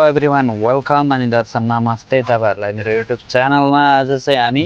Hello everyone welcome अनि दर्शन नमस्ते तपाईँहरूलाई मेरो युट्युब च्यानलमा। आज चाहिँ हामी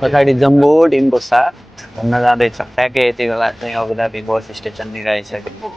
पछाडि जम्बो टिमको साथ घुम्न जाँदैछ। ट्याक्कै यति बेला चाहिँ अबुधाबी बस स्टेसननिर आइसक्यो।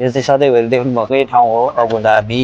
यो चाहिँ सधैँभरि देख्नु भएकै ठाउँ हो, अबुधाबी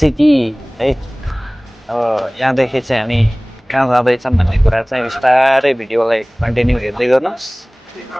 सिटी है। अब यहाँदेखि चाहिँ हामी कहाँ जाँदैछौँ भन्ने कुरा चाहिँ बिस्तारै भिडियोलाई कन्टिन्यू हेर्दै गर्नुहोस्।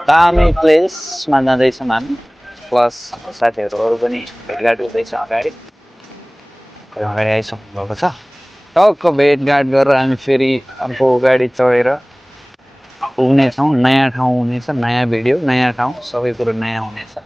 दामी प्लेसमा जाँदैछौँ हामी, प्लस साथीहरू पनि भेटघाट हुँदैछ। अगाडि आइसक्नु भएको छ। टक्क भेटघाट गरेर हामी फेरि अर्को गाडी चढेर पुग्नेछौँ। नयाँ ठाउँ हुनेछ, नयाँ भिडियो, नयाँ ठाउँ, सबै कुरो नयाँ हुनेछ।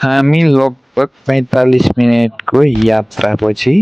हामी लगभग 45 मिनटको यात्रापछि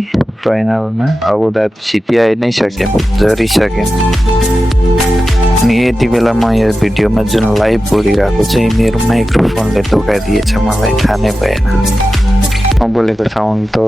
फाइनलमा अबुधाबी सिटी आइ नै सक्यौँ, झरिसक्यौँ। अनि यति बेला म यो भिडियोमा जुन लाइभ बोलिरहेको चाहिँ मेरो माइक्रोफोनले धोका दिएछ, मलाई थाहा नै भएन। म बोलेको साउन्ड त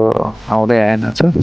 आउँदै आएन छ।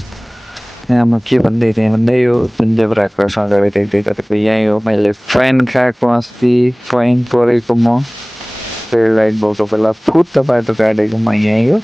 यहाँ म के भन्दै थिएँ भन्दा यो जुन जेब्रा क्रस अगाडि देख्दै गरेको यहीँ हो। मैले फाइन खाएको अस्ति, फाइन परेको म रेड लाइट भएको बेला फुट्ट बाटो काटेको म यहीँ हो।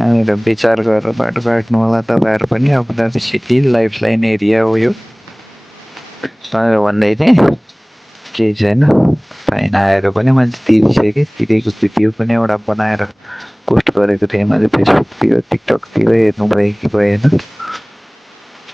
यहाँनिर विचार गरेर बाटो काट्नु होला तपाईँहरू पनि। Abu Dhabi city life line area हो यो भनेर भन्दै थिएँ। केही छैन, फाइन आएर पनि मैले तिरिसकेँ। तिरेको भिडियो पनि एउटा बनाएर पोस्ट गरेको थिएँ मैले फेसबुकतिर, टिकटकतिर। हेर्नु भयो कि भएन।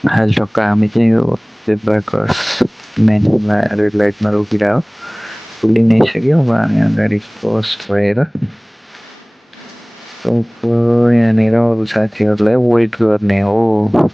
अहिले टक्क हामी चाहिँ यो जेब्रा क्रस मेन रेड लाइटमा रोकिरहेको, पुगि नै सक्यो। अब हामी अगाडि क्रस भएर यहाँनिर अरू साथीहरूलाई वेट गर्ने हो।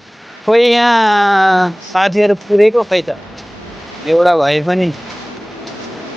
खोइ यहाँ साथीहरू पुगेको खै त, एउटा भए पनि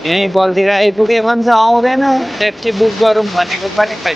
यहीँ पलतिर आइपुगे भन्छ आउँदैन। ट्याक्सी बुक गरौँ भनेको पनि खै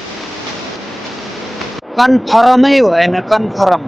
कन्फर्मै भएन। कन्फर्म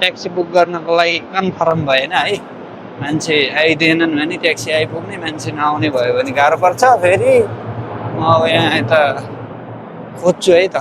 ट्याक्सी बुक गर्नको लागि कन्फर्म भएन है। मान्छे आइदिएनन् भने ट्याक्सी आइपुग्ने, मान्छे नआउने भयो भने गाह्रो पर्छ। फेरि म अब यहाँ यता खोज्छु है त,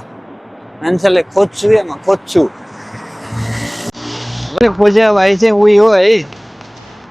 मान्छेलाई खोज्छु या म खोज्छु। खोज्यो भाइ चाहिँ उही हो है,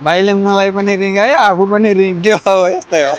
भाइले मलाई पनि रिङ्गायो, आफू पनि रिङ्ग्यो। अब यस्तै हो,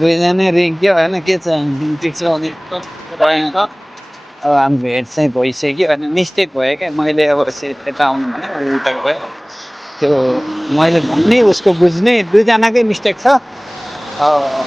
दुईजना रिङ्ग्यो होइन। के छ ठिक छ भने अब हामी भेट चाहिँ भइसक्यो होइन। मिस्टेक भयो क्या, मैले अब यता आउनु भने उल्टा गयो। त्यो मैले भन्ने उसको बुझ्ने दुईजनाकै मिस्टेक छ।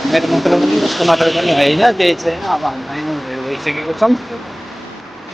मेरो मात्र पनि उसको मात्र पनि होइन, त्यही छैन। अब हामी भइसकेको छौँ।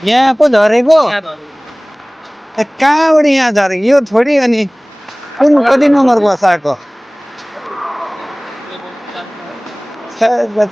यहाँ पो झरेको, कहाँबाट यहाँ झरेको यो थोरै। अनि कुन कति नम्बर बसाएको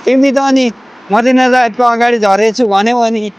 तिमी त? अनि मदिना जायतको अगाडि झरेछु भन्यौ अनि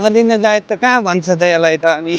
मदिना जायत त कहाँ भन्छ त यसलाई त? अनि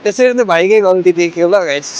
त्यसरी त भाइकै गल्ती देखियो ल गाइस।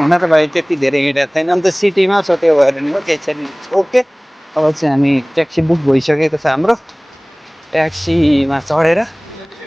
हुन त भाइ त्यति धेरै हिँडेको छैन, अन्त सिटीमा छ, त्यो भएर नि केही छैन। ओके, अब चाहिँ हामी ट्याक्सी बुक भइसकेको छ हाम्रो। ट्याक्सीमा चढेर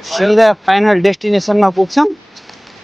सिधा फाइनल डेस्टिनेसनमा पुग्छौँ।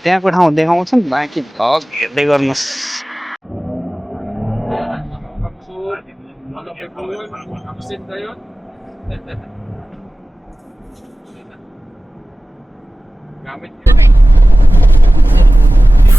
त्यहाँको ठाउँ देखाउँछौँ, बाँकी भ्लग हेर्दै गर्नुहोस्।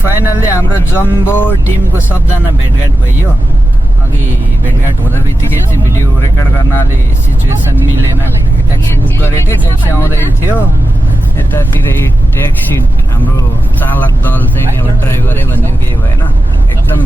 फाइनल्ली हाम्रो जम्बो टिमको सबजना भेटघाट भयो। अघि भेटघाट हुँदा बित्तिकै चाहिँ भिडियो रेकर्ड गर्नाले सिचुएसन मिलेन। ट्याक्सी बुक गरेको थिएँ, ट्याक्सी आउँदै थियो। यतातिर ट्याक्सी हाम्रो चालक दल चाहिँ अब ड्राइभरै भनिदिउँ, केही भएन। एकदम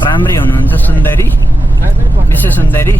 राम्रै हुनुहुन्छ, सुन्दरी, विशेष सुन्दरी।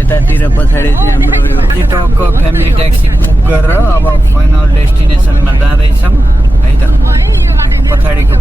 यतातिर पछाडि चाहिँ हाम्रो यो टक्क फ्यामिली ट्याक्सी बुक गरेर अब फाइनल डेस्टिनेसनमा जाँदैछौँ है त। पछाडिको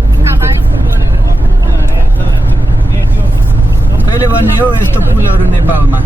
कहिले भन्ने हो यस्तो पुलहरू नेपालमा?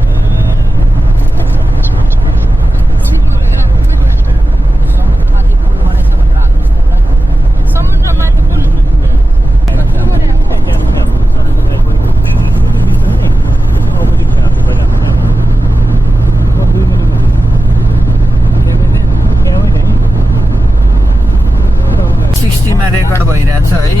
रेकर्ड भइरहेछ है।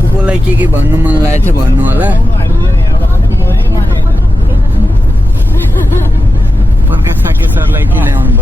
कसलाई के भन्नु मन लागेको छ भन्नु होला।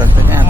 पर्छ क्या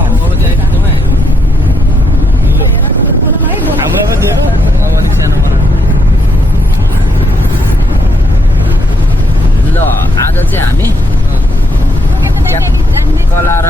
ल आज चाहिँ हामी कला र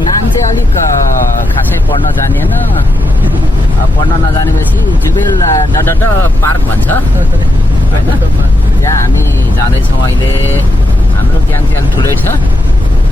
नाम चाहिँ अलिक खासै पढ्न जानिएन पढ्न नजानेपछि जुबेल डट पार्क भन्छ होइन त्यहाँ हामी जाँदैछौँ अहिले हाम्रो ग्याङ चाहिँ अलिक ठुलै छ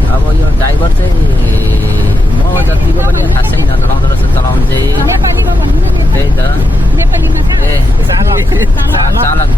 अब यो ड्राइभर चाहिँ म जतिको पनि खासै नचलाउँदो रहेछ चलाउनु चाहिँ त्यही त ए चालक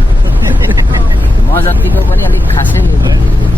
म जतिको पनि अलिक खासै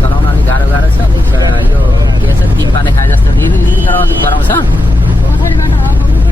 चलाउन अलिक गाह्रो छ अलिक यो के छ टिप्पाने खाए जस्तो लिली गराउँछ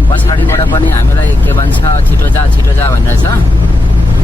पछाडिबाट पनि हामीलाई के भन्छ छिटो जा भनिरहेछ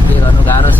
के गर्नु गाह्रो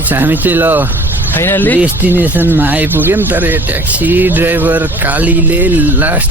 छ हामी चाहिँ ल फाइनली डेस्टिनेसनमा आइपुग्यौँ तर ट्याक्सी ड्राइभर कालीले लास्ट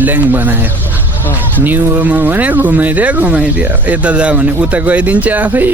ल्याङ बनायो न्युमा भने घुमाइदियो यता जा भने उता गइदिन्छ आफै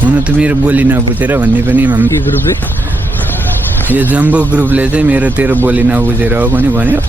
हुन त मेरो बोली नबुझेर भन्ने पनि के ग्रुपले यो जम्बो ग्रुपले चाहिँ मेरो तेरो बोली नबुझेर हो पनि भन्यो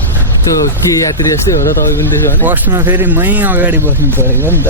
त्यो के यात्री जस्तै हो र तपाईँ पनि त्यसो भने फर्स्टमा फेरि मै अगाडि बस्नु परेको नि त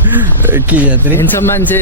के यात्री हेन्सम मान्छे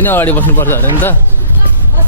नै अगाडि बस्नुपर्छ अरे नि त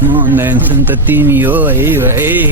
मभन्दा हेन्सम त तिमी हो है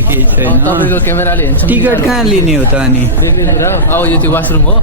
केही छैन तपाईँको क्यामेराले हेन्सम टिकट कहाँ लिने हो त अनि अब यो चाहिँ वासरुम हो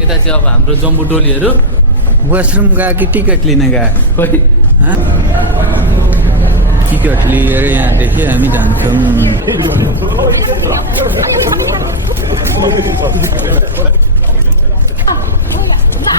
यता चाहिँ अब हाम्रो जम्बू टोलीहरू वासरुम गयो कि टिकट लिन गयो खोइ टिकट लिएर यहाँदेखि हामी जान्छौँ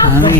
हामी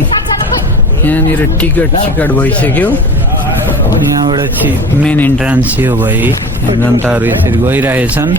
यहाँनिर टिकट भइसक्यो यहाँबाट चाहिँ मेन इन्ट्रान्स यो भई जनताहरू यसरी गइरहेछन्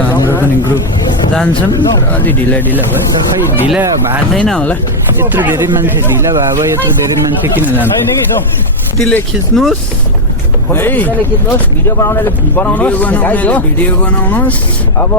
हाम्रो पनि ग्रुप जान्छन् तर अलि ढिला भएछ खै ढिला भएको छैन होला यत्रो धेरै मान्छे ढिला भयो यत्रो धेरै मान्छे किन जान्छ त्यसले खिच्नुहोस् भिडियो बनाउनुहोस् अब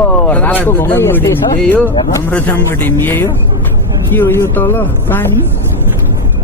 यही हो हाम्रो जम्बो टिम यही हो के हो यो तल पानी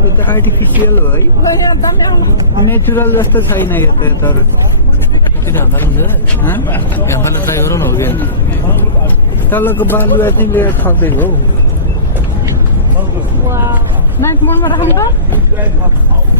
यो त आर्टिफिसियल हो है नेचुरल जस्तो छैन यो त तर तलको बालुवा चाहिँ लिएर ठपेको हौ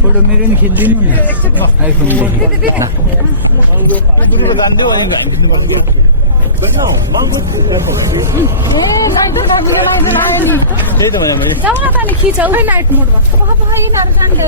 फोटो मेरो नि खिचिदिनु नि आइफोनदेखि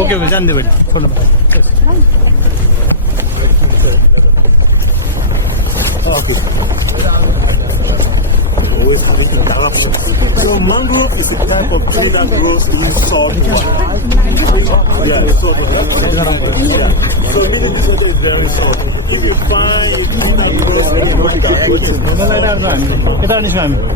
ओके जान्दै बढी So mangrove is a type of tree that grows in salt water. Yeah, it's salt water. So meaning this water is very salt. If you find a tree that grows in water,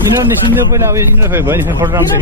यिनीहरूले सुन्दै पहिला अब यिनीहरू भयो नि photo राम्रो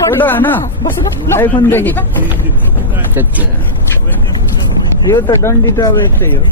photo हान आइफोनदेखि यो त डन्डी त अब यस्तै हो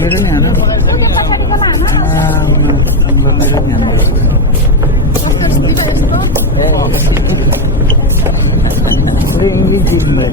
मेरो नि हान इङ्ग्लिस जित्नु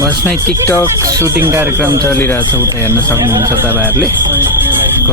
बसमै टिकटक सुटिङ कार्यक्रम चलिरहेछ उता हेर्न सक्नुहुन्छ तपाईँहरूले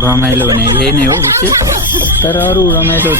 रमाइलो भने यही नै हो विशेष तर अरू रमाइलो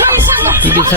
के छ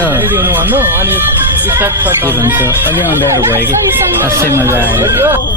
के भन्छ अलि अँध्यारो भयो कि खासै मजा आयो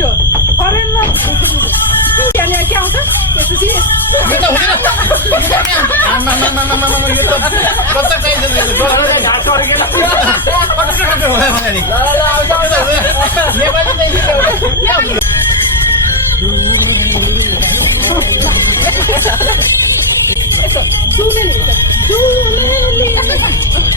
यो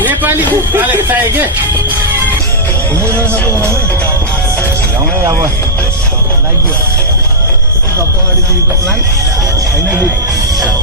नेपाली अलिक चाहियो के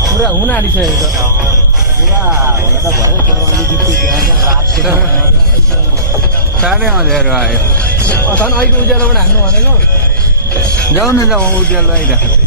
पुरा हुन आँटिसकेको साह्रै अँध्यारो आयो झन् अहिले उज्यालोबाट हान्नु भनेको जाऊ न जाऊ उज्यालो आइरहेको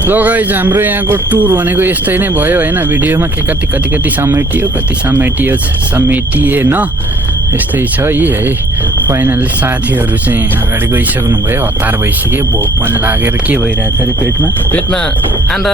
ल गाइज हाम्रो यहाँको टुर भनेको यस्तै नै भयो होइन भिडियोमा के कति समेटियो कति समेटिएन यस्तै छ यी है फाइनल्ली साथीहरू चाहिँ अगाडि गइसक्नु भयो हतार भइसक्यो भोक पनि लागेर के भइरहेछ अरे पेटमा आन्दा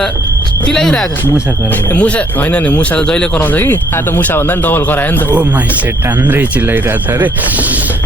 तिलाइरहेको छ मुसा गरेर मुसा होइन नि मुसा त जहिले कराउँछ कि आ त मुसा भन्दा पनि डबल करायो नि त ओ माइ सेट राम्रै चिल्लाइरहेछ अरे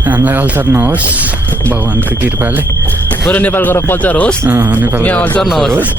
हामीलाई अल्छर नहोस् भगवान्को कृपाले बरु नेपाल गएर पल्चर होस् नेपाल यहाँ अल्छर नहोस्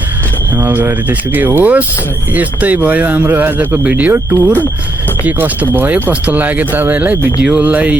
नेपाल गएर त्यसुकै होस् यस्तै भयो हाम्रो आजको भिडियो टुर के कस्तो भयो कस्तो लाग्यो तपाईँलाई भिडियोलाई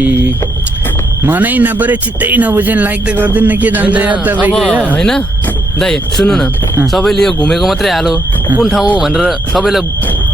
मनै नपरे चित्तै नबुझेन लाइक त गरिदिनु के जान्छ यार तपाईँको यार होइन दाइ सुन्नु न सबैले यो घुमेको मात्रै हालो कुन ठाउँ हो भनेर सबैलाई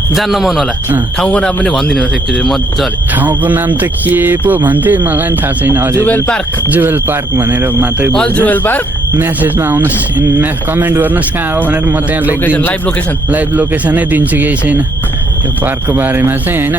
जान्न मन होला ठाउँको नाम पनि भनिदिनु होस् एकचोटि मजाले ठाउँको नाम त के पो भन्थे मलाई पनि थाहा छैन जुवेल पार्क भनेर मात्रै अल जुवेल पार्क म्यासेजमा आउनुहोस् कमेन्ट गर्नुहोस् कहाँ हो भनेर म त्यहाँ लेखिदिन्छु लाइभ लोकेसनै दिन्छु केही छैन त्यो पार्कको बारेमा चाहिँ होइन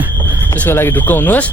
त्यसको लागि ढुक्क हुनुहोस्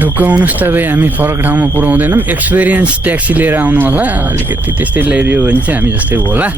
ढुक्क हुनुहोस् तपाईँ हामी फरक ठाउँमा पुऱ्याउँदैनौँ एक्सपिरियन्स ट्याक्सी लिएर आउनु होला अलिकति त्यस्तै ल्याइदियो भने चाहिँ हामी जस्तै होला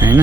होइन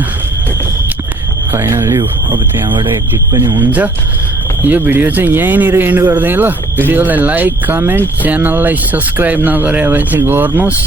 फाइनली अब त्यहाँबाट एक्जिट पनि हुन्छ यो भिडियो चाहिँ यहीँनिर एन्ड गर्दै ल भिडियोलाई लाइक कमेन्ट च्यानललाई सब्सक्राइब नगरे भए चाहिँ गर्नुहोस्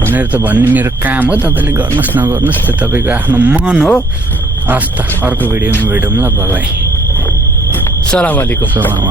भनेर त भन्ने मेरो काम हो तपाईँले गर्नुहोस् नगर्नुहोस् त्यो तपाईँको आफ्नो मन हो हस् त अर्को भिडियोमा भेटौँ ल बाई सलाम अलैकुम